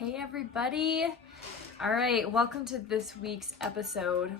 Hey everybody. All right, welcome to this week's episode.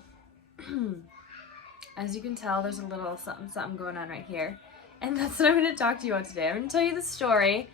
As you can tell, there's a little something going on right here. And that's what I'm going to talk to you about today. I'm going to tell you the story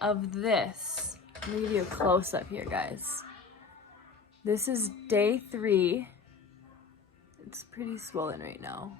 of this. I'm going to give you a close-up here, guys. This is day 3. It's pretty swollen right now.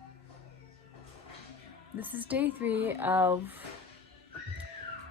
This is day 3 of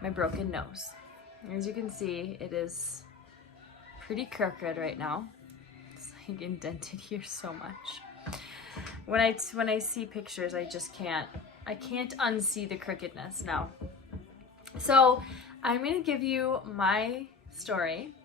my broken nose. As you can see, it is pretty crooked right now. It's like indented here so much. When I see pictures, I can't unsee the crookedness now. So I'm gonna give you my story,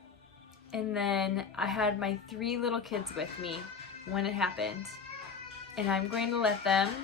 and then I had my 3 little kids with me when it happened, and I'm going to let them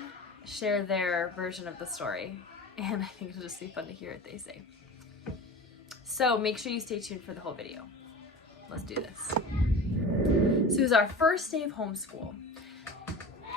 share their version of the story, and I think it'll just be fun to hear what they say. So make sure you stay tuned for the whole video. Let's do this. So it was our first day of homeschool.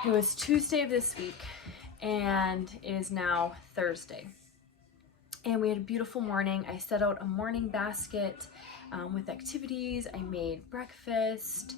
It was Tuesday of this week, and it is now Thursday. And we had a beautiful morning. I set out a morning basket with activities. I made breakfast.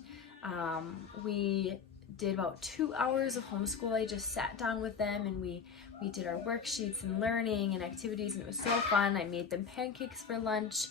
We did about 2 hours of homeschool. I just sat down with them and we did our worksheets and learning and activities, and it was so fun. I made them pancakes for lunch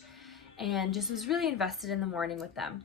and just was really invested in the morning with them.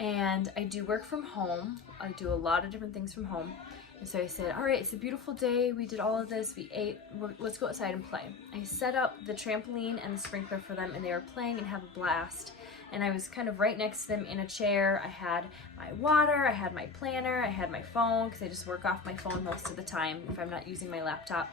And I do work from home. I do a lot of different things from home. And so I said, all right, it's a beautiful day. We did all of this. We ate. Let's go outside and play. I set up the trampoline and the sprinkler for them, and they were playing and have a blast. And I was kind of right next to them in a chair. I had my water, I had my planner, I had my phone, because I just work off my phone most of the time if I'm not using my laptop.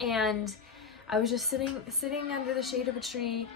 And I was just sitting under the shade of a tree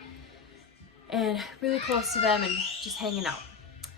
and really close to them and just hanging out.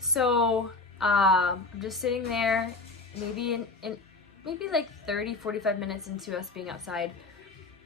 So I'm just sitting there, maybe maybe like 30-45 minutes into us being outside,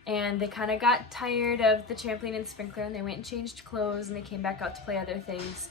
and they kind of got tired of the trampoline and sprinkler, and they went and changed clothes, and they came back out to play other things.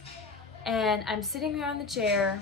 And I'm sitting there on the chair,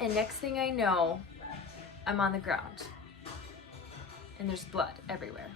and next thing I know, I'm on the ground, and there's blood everywhere.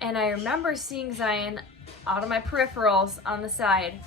And I remember seeing Zion out of my peripherals on the side,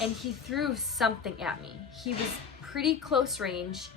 and he threw something at me. He was pretty close range.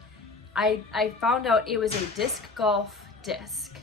I found out it was a disc golf disc.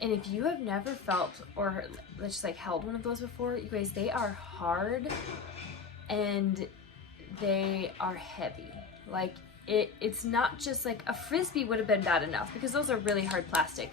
And if you have never felt or just like held one of those before, you guys, they are hard and they are heavy. Like it's not just like a frisbee would have been bad enough, because those are really hard plastic.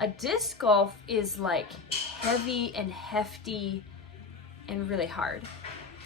A disc golf is like heavy and hefty and really hard.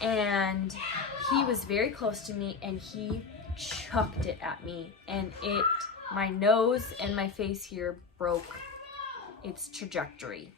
And he was very close to me, and he chucked it at me, and my nose and my face here broke its trajectory.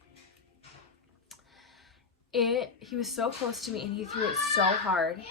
He was so close to me, and he threw it so hard.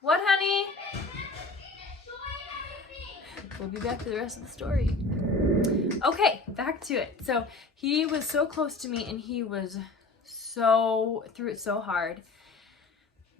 What, honey? We'll be back to the rest of the story. Okay, back to it. So he was so close to me, and he threw it so hard.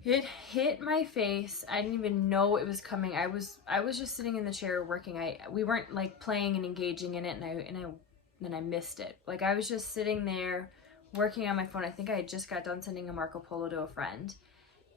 It hit my face. I didn't even know it was coming. I was just sitting in the chair working. We weren't like playing and engaging in it, and I missed it. Like, I was just sitting there working on my phone. I think I had just got done sending a Marco Polo to a friend,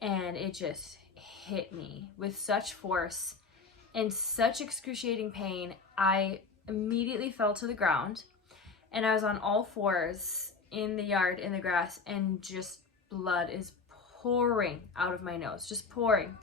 and it just hit me with such force and such excruciating pain. I immediately fell to the ground, and I was on all fours in the yard in the grass, and just blood is pouring out of my nose, just pouring,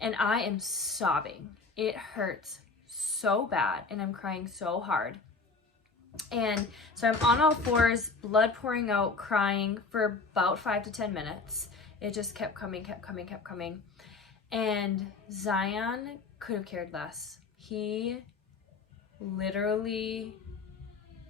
and I am sobbing. It hurts so bad, and I'm crying so hard. And so I'm on all fours, blood pouring out, crying for about 5 to 10 minutes. It just kept coming. And Zion could have cared less. He literally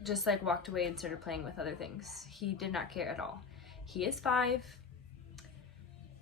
just like walked away and started playing with other things. He did not care at all. He is 5.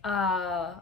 A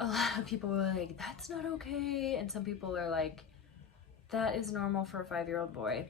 lot of people were like, that's not okay. And some people are like, that is normal for a 5-year-old boy.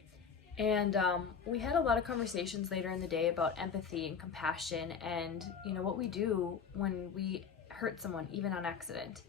And we had a lot of conversations later in the day about empathy and compassion, and what we do when we hurt someone, even on accident.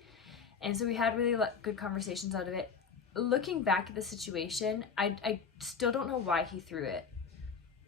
And so we had really good conversations out of it. Looking back at the situation, I still don't know why he threw it.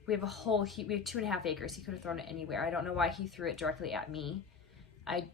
we have 2.5 acres. He could have thrown it anywhere. I don't know why he threw it directly at me.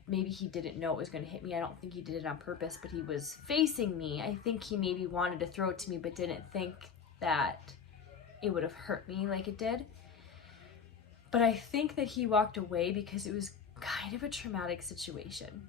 Maybe he didn't know it was going to hit me. I don't think he did it on purpose, but he was facing me. I think he maybe wanted to throw it to me, but didn't think that it would have hurt me like it did. But I think that he walked away because it was kind of a traumatic situation.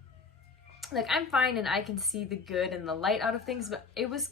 Like, I'm fine and I can see the good and the light out of things, but it was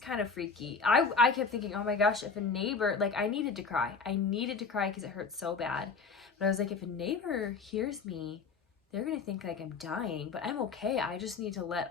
kind of freaky. I kept thinking, oh my gosh, if a neighbor, like, I needed to cry because it hurt so bad. But I was like, if a neighbor hears me, they're gonna think like I'm dying, but I'm okay. I just need to let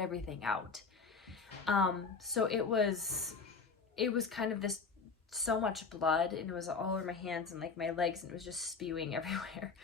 everything out. So it was kind of this, so much blood, and it was all over my hands and like my legs, and it was just spewing everywhere.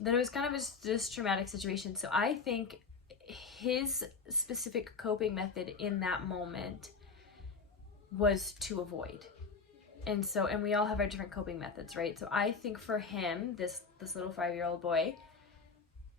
Then it was kind of this traumatic situation. So I think his specific coping method in that moment was to avoid. And we all have our different coping methods, right? So I think for him, this little 5-year-old boy,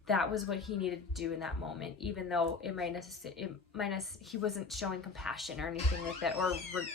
that was what he needed to do in that moment, even though he wasn't showing compassion or anything like that, or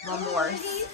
remorse.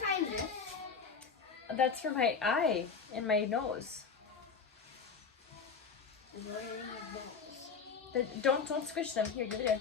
That's for my eye and my nose. Don't squish them. Here, give it here.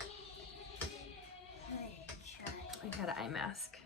I got an eye mask.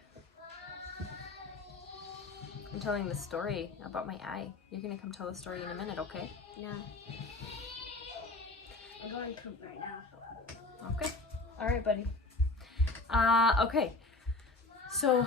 I'm telling the story about my eye. You're gonna come tell the story in a minute, okay? No. I'm going to poop right now. Okay. All right, buddy. Okay. So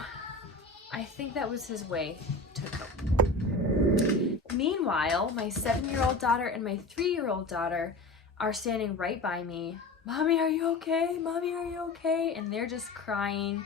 I think that was his way to cope. Meanwhile, my 7-year-old daughter and my 3-year-old daughter are standing right by me. Mommy, are you okay? Mommy, are you okay? And they're just crying.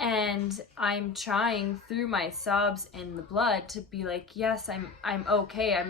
And I'm trying through my sobs and the blood to be like, yes, I'm okay.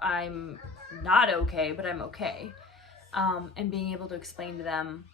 I'm not okay, but I'm okay. And being able to explain to them,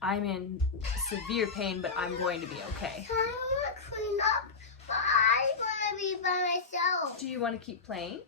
I'm in severe pain, but I'm going to be okay. I want to clean up, but I want to be by myself. Do you want to keep playing?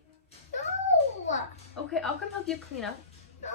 No. Okay, I'll come help you clean up. No,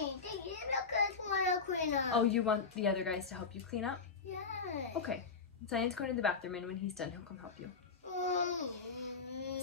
Mommy. The other guys want to clean up. Oh, you want the other guys to help you clean up? Yes. Okay. Zions's going to the bathroom, and when he's done, he'll come help you.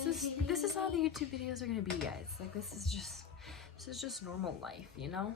This is how the YouTube videos are going to be, guys. Like, this is just normal life, you know?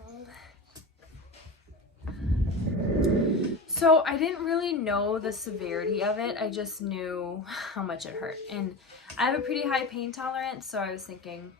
So I didn't really know the severity of it. I just knew how much it hurt. And I have a pretty high pain tolerance, so I was thinking,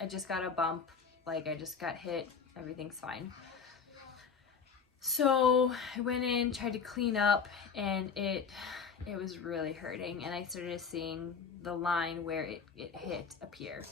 I just got a bump, like I just got hit, everything's fine. So I went in, tried to clean up, and it was really hurting, and I started seeing the line where it hit appear.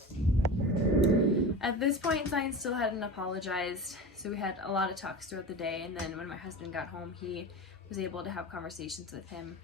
At this point, Zion still hadn't apologized, so we had a lot of talks throughout the day, and then when my husband got home, he was able to have conversations with him,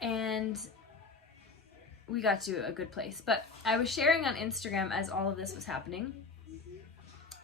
and we got to a good place. But I was sharing on Instagram as all of this was happening,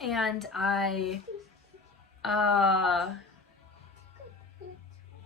and I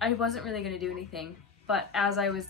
wasn't really going to do anything, but as I was,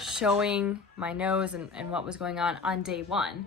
showing my nose and what was going on day 1,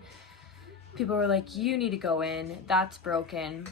people were like, you need to go in, that's broken.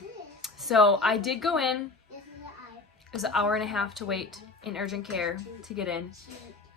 So I did go in. It was an hour and a half to wait in urgent care to get in,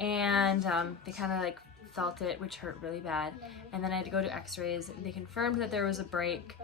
and they kind of like felt it, which hurt really bad, and then I had to go to x-rays. They confirmed that there was a break,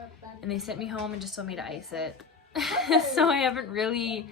and they sent me home and just told me to ice it. So I haven't really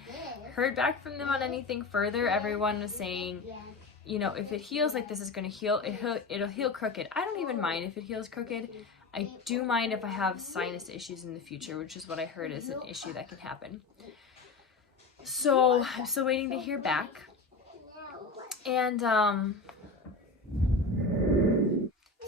heard back from them on anything further. Everyone was saying, if it heals like this is going to heal, it'll heal crooked. I don't even mind if it heals crooked. I do mind if I have sinus issues in the future, which is what I heard is an issue that can happen. So I'm still waiting to hear back. And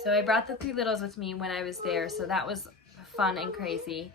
so I brought the 3 littles with me when I was there, so that was fun and crazy.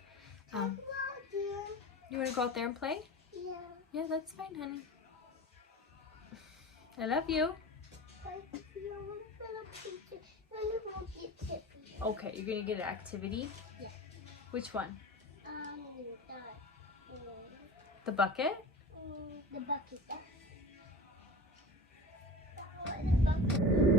You want to go out there and play? Yeah. Yeah, that's fine, honey. I love you. Okay, you're gonna get an activity? Yeah. Which one? The bucket? The bucket.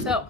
So,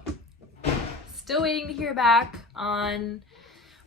still waiting to hear back on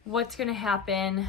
what's gonna happen.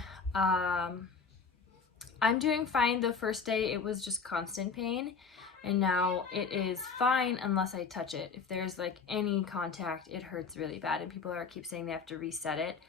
I'm doing fine. The first day it was just constant pain, And now it is fine unless I touch it. If there's like any contact, it hurts really bad. And people keep saying they have to reset it.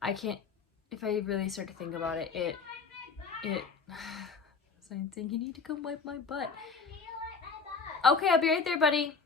I can't, if I really start to think about it, so I'm saying, you need to come wipe my butt. Okay, I'll be right there, buddy.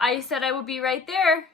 I said I would be right there.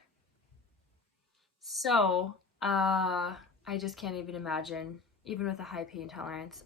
So, I just can't even imagine, even with a high pain tolerance,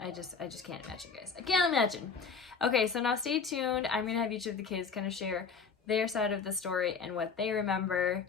I just can't imagine, guys. I can't imagine. Okay, so now stay tuned. I'm gonna have each of the kids kind of share their side of the story and what they remember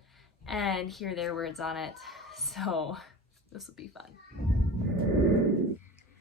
and hear their words on it. So this will be fun.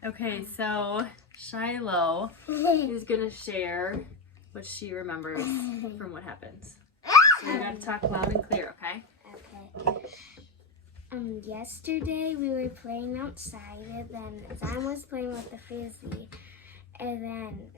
Okay, so Shiloh is gonna share what she remembers from what happens. So you gotta talk loud and clear, okay? Okay. Yesterday we were playing outside, and then Zion was playing with the frisbee, and then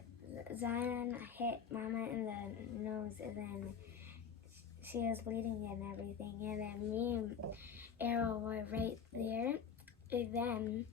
Zion hit Mama in the nose, and then she was bleeding and everything, and then me and Arrow were right there, and then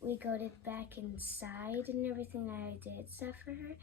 we got it back inside and everything. I did stuff for her.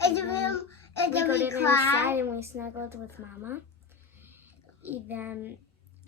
And then we got it inside and we snuggled with Mama. And then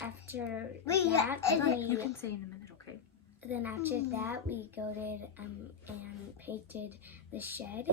after that, you can say in a minute, okay? Then after that, we goated and painted the shed.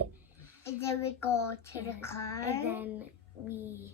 And then we go to the car. And then we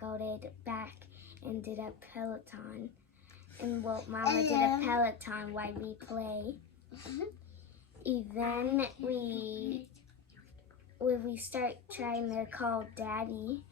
goated back and did a Peloton. And Mama did a Peloton while we play. And then we start trying to call Daddy.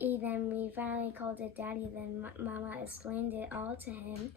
And then we finally called it Daddy. Then Mama explained it all to him.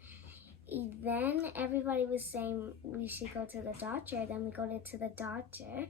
And then everybody was saying we should go to the doctor. Then we go to the doctor.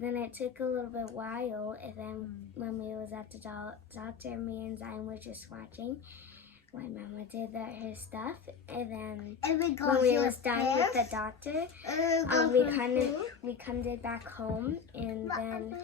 Then it took a little bit while. And then when we was at the doctor, me and Zion were just watching when Mama did her stuff. And then when we was done with the doctor, we come back home. And then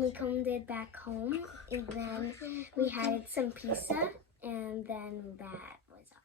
we come back home. And then we had some pizza. And then that was all.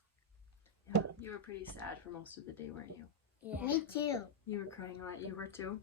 Yeah, you were pretty sad for most of the day, weren't you? Yeah. Me too. You were crying a lot. You were too.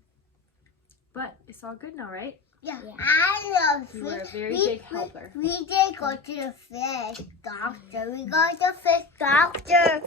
But it's all good now, right? Yeah. I love You were a very big helper. We did go to the fish doctor. We got the fish doctor.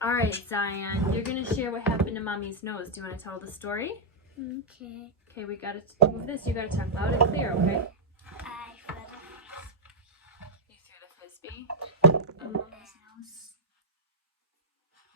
All right, Zion. You're going to share what happened to Mommy's nose. Do you want to tell the story? Okay. Okay, we got to move this. You got to talk loud and clear, okay?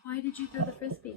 Why did you throw the frisbee? You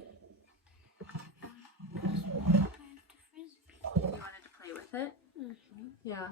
wanted to play with it? Mm-hmm. Yeah.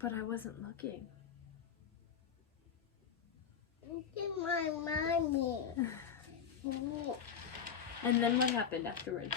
But I wasn't looking. Look at my mommy. And then what happened afterwards?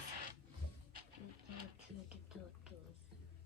We go to the doctors.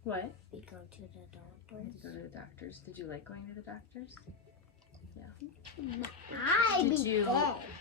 What? We go to the doctors. You go to the doctors. Did you like going to the doctors? Yeah.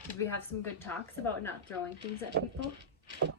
Did we have some good talks about not throwing things at people? And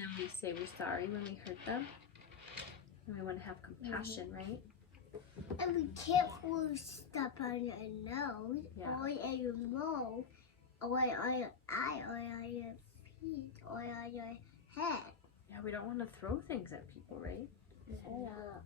then we say we're sorry when we hurt them. And we want to have compassion, right? And be careful stuff on your nose, or on your mouth, or on your eye, or on your feet, or on your head. Yeah, we don't want to throw things at people, right? Yeah.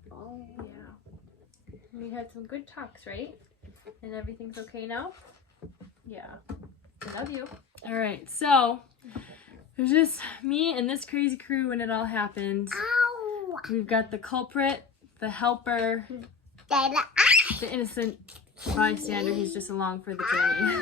We had some good talks, right? And everything's okay now? Yeah. I love you. All right, so it was just me and this crazy crew when it all happened. Ow! We've got the culprit, the helper, the innocent bystander. He's just along for the journey.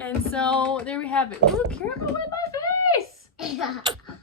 And so there we have it. Ooh, careful with my face!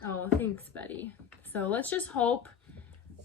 Oh, thanks, buddy. So let's just hope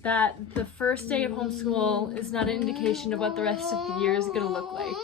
that the first day of homeschool is not an indication of what the rest of the year is going to look like.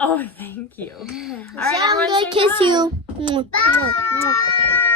Oh, thank you. All right, I'm going to kiss you. Bye.